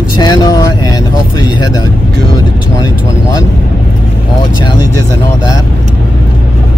my channel, and hopefully you had a good 2021, all challenges and all that.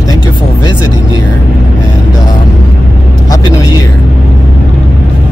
Thank you for visiting here, and Happy New Year.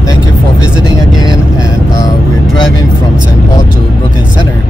Thank you for visiting again, and we're driving from St. Paul to Brooklyn Center,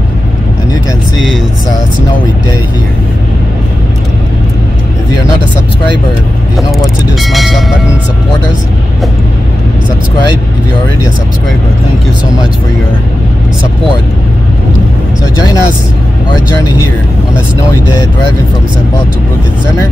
and you can see it's a snowy day here. If you're not a subscriber, you know what to do. Smash that button, support us, subscribe. If you're already a subscriber, thank you so much for your support. So join us, our journey here on a snowy day, driving from St. Paul to Brooklyn Center,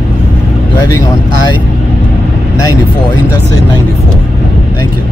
driving on I-94, Interstate 94. Thank you.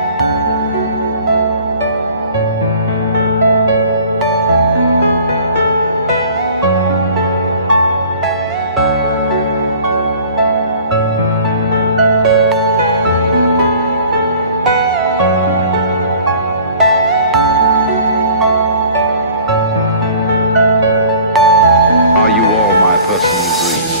Are you all my personal dreams?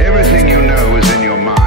Everything you know is in your mind.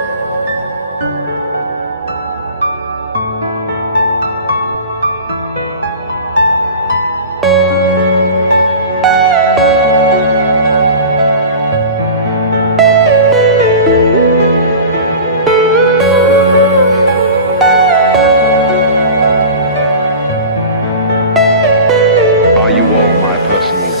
Are you all my personal dreams?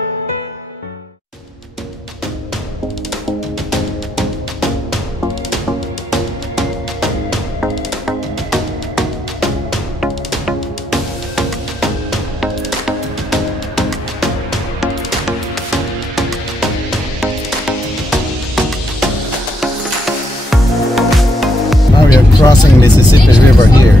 We are crossing Mississippi River here.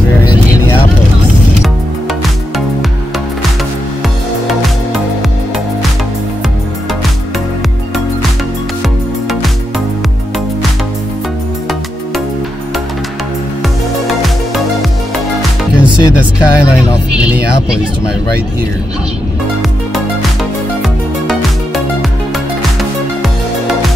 We're in Minneapolis. You can see the skyline of Minneapolis to my right here.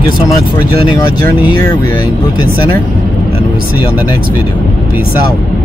thank you so much for joining our journey here. We are in Brooklyn Center, and we'll see you on the next video. Peace out.